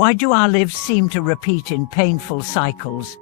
Why do our lives seem to repeat in painful cycles?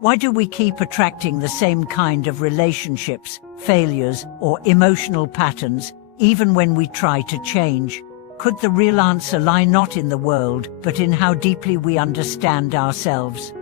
Why do we keep attracting the same kind of relationships, failures, or emotional patterns, even when we try to change? Could the real answer lie not in the world, but in how deeply we understand ourselves?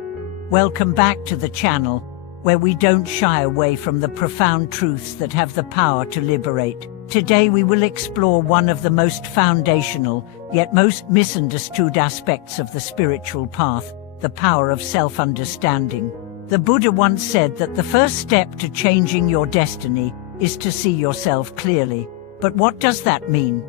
Welcome back to the channel, where we don't shy away from the profound truths that have the power to liberate. Today we will explore one of the most foundational, yet most misunderstood aspects of the spiritual path, the power of self-understanding. The Buddha once said that the first step to changing your destiny is to see yourself clearly. But what does that mean?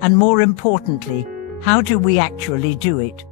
And more importantly, how do we actually do it?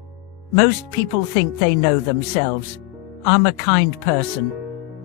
Most people think they know themselves. I'm a kind person.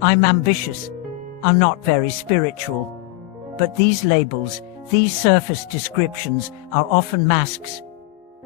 I'm ambitious. I'm not very spiritual. But these labels, these surface descriptions, are often masks.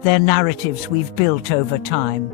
They're narratives we've built over time.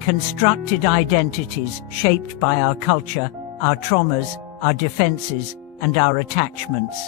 Constructed identities shaped by our culture, our traumas, our defenses, and our attachments.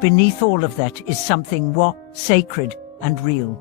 Beneath all of that is something sacred and real.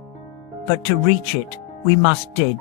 But to reach it, we must dig.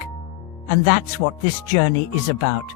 And that's what this journey is about.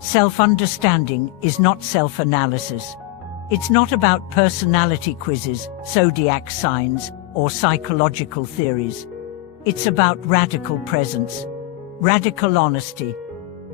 Self-understanding is not self-analysis. It's not about personality quizzes, zodiac signs, or psychological theories. It's about radical presence, radical honesty,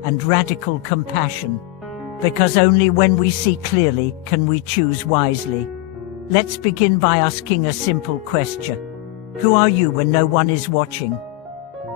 and radical compassion. Because only when we see clearly can we choose wisely. Let's begin by asking a simple question. Who are you when no one is watching?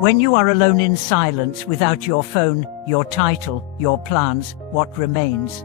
When you are alone in silence without your phone, your title, your plans, what remains?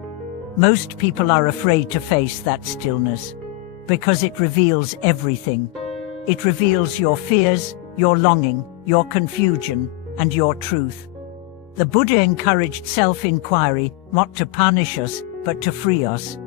Most people are afraid to face that stillness. Because it reveals everything. It reveals your fears, your longing, your confusion, and your truth. The Buddha encouraged self-inquiry, not to punish us, but to free us.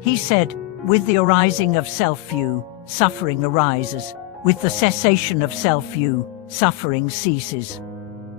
He said, with the arising of self-view, suffering arises. With the cessation of self-view, suffering ceases.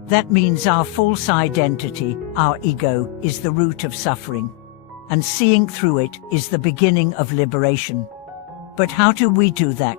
That means our false identity, our ego, is the root of suffering. And seeing through it is the beginning of liberation. But how do we do that?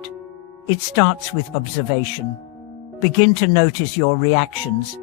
It starts with observation. Begin to notice your reactions.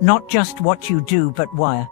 Not just what you do but why.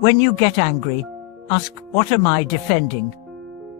When you get angry, ask, what am I defending?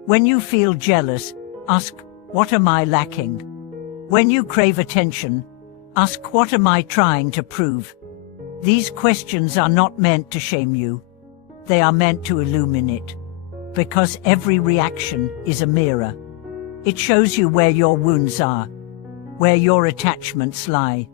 When you feel jealous, ask, what am I lacking? When you crave attention, ask, what am I trying to prove? These questions are not meant to shame you. They are meant to illuminate. Because every reaction is a mirror. It shows you where your wounds are, where your attachments lie,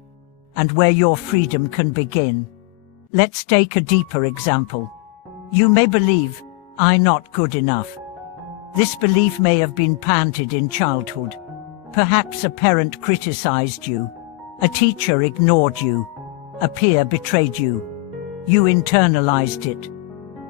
and where your freedom can begin. Let's take a deeper example. You may believe, I'm not good enough. This belief may have been planted in childhood. Perhaps a parent criticized you. A teacher ignored you. A peer betrayed you. You internalized it.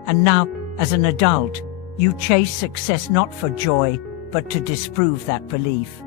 And now, as an adult, you chase success not for joy, but to disprove that belief.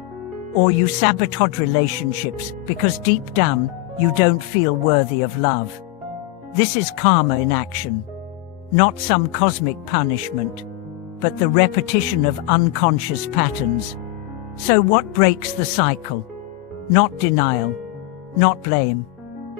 Or you sabotage relationships because deep down, you don't feel worthy of love. This is karma in action. Not some cosmic punishment, but the repetition of unconscious patterns. So what breaks the cycle? Not denial, not blame,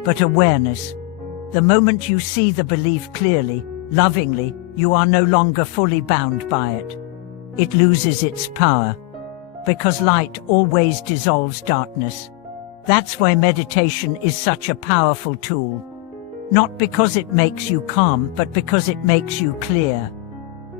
but awareness. The moment you see the belief clearly, lovingly, you are no longer fully bound by it. It loses its power. Because light always dissolves darkness. That's why meditation is such a powerful tool. Not because it makes you calm, but because it makes you clear.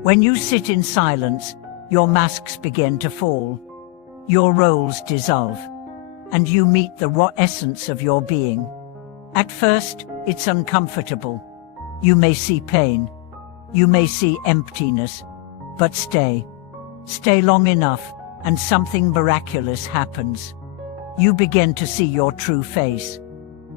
When you sit in silence, your masks begin to fall. Your roles dissolve. And you meet the raw essence of your being. At first, it's uncomfortable. You may see pain. You may see emptiness. But stay. Stay long enough, and something miraculous happens. You begin to see your true face.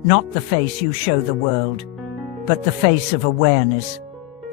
Not the face you show the world, but the face of awareness.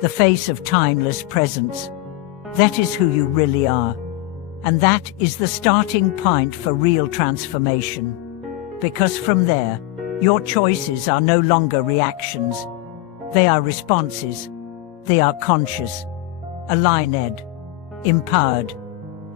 The face of timeless presence. That is who you really are. And that is the starting point for real transformation. Because from there, your choices are no longer reactions. They are responses. They are conscious, aligned, empowered.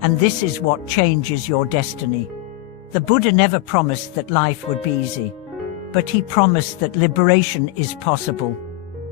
And this is what changes your destiny. The Buddha never promised that life would be easy. But he promised that liberation is possible.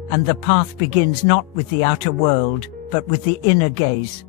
And the path begins not with the outer world, but with the inner gaze.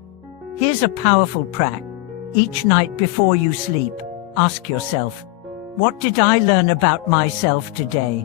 Here's a powerful practice. Each night before you sleep, ask yourself, what did I learn about myself today?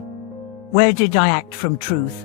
Where did I act from truth?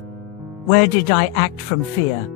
Where did I act from fear?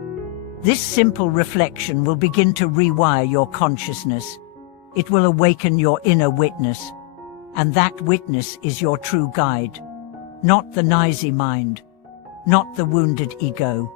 This simple reflection will begin to rewire your consciousness. It will awaken your inner witness. And that witness is your true guide. Not the noisy mind, not the wounded ego,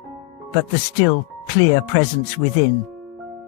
but the still, clear presence within.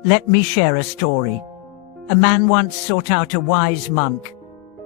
Let me share a story. A man once sought out a wise monk.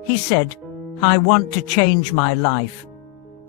He said, I want to change my life.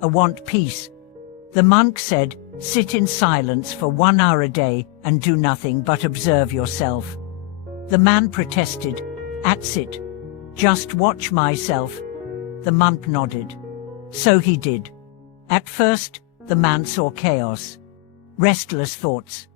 I want peace. The monk said, sit in silence for 1 hour a day and do nothing but observe yourself. The man protested, that's it. Just watch myself. The monk nodded. So he did. At first, the man saw chaos, restless thoughts,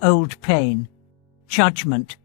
old pain, judgment.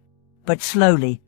But slowly,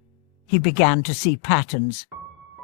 he began to see patterns.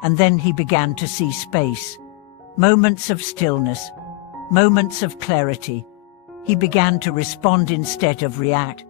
And then he began to see space, moments of stillness, moments of clarity. He began to respond instead of react.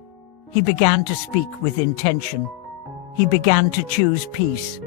He began to speak with intention. He began to choose peace.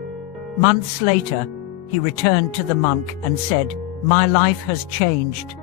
Months later, he returned to the monk and said, my life has changed,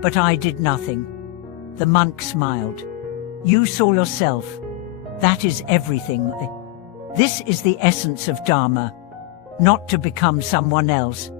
but I did nothing. The monk smiled. You saw yourself. That is everything. This is the essence of Dharma, not to become someone else,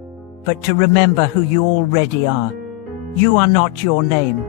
but to remember who you already are. You are not your name,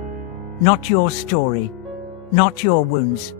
not your story, not your wounds.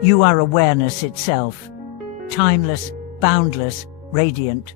You are awareness itself, timeless, boundless, radiant.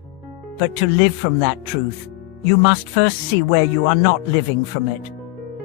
But to live from that truth, you must first see where you are not living from it.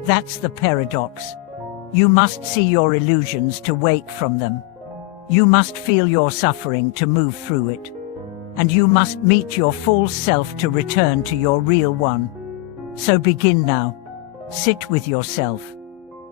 That's the paradox. You must see your illusions to wake from them. You must feel your suffering to move through it. And you must meet your false self to return to your real one. So begin now. Sit with yourself.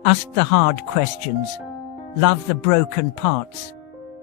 Ask the hard questions. Love the broken parts.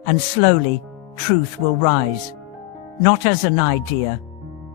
And slowly, truth will rise. Not as an idea,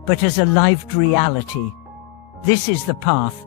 but as a lived reality. This is the path.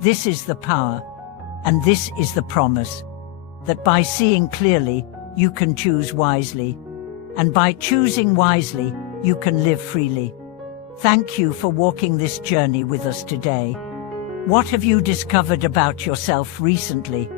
This is the power. And this is the promise. That by seeing clearly, you can choose wisely. And by choosing wisely, you can live freely. Thank you for walking this journey with us today. What have you discovered about yourself recently?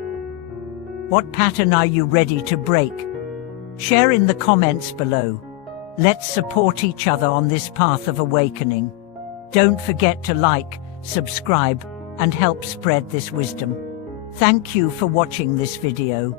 What pattern are you ready to break? Share in the comments below. Let's support each other on this path of awakening. Don't forget to like, subscribe, and help spread this wisdom. Thank you for watching this video.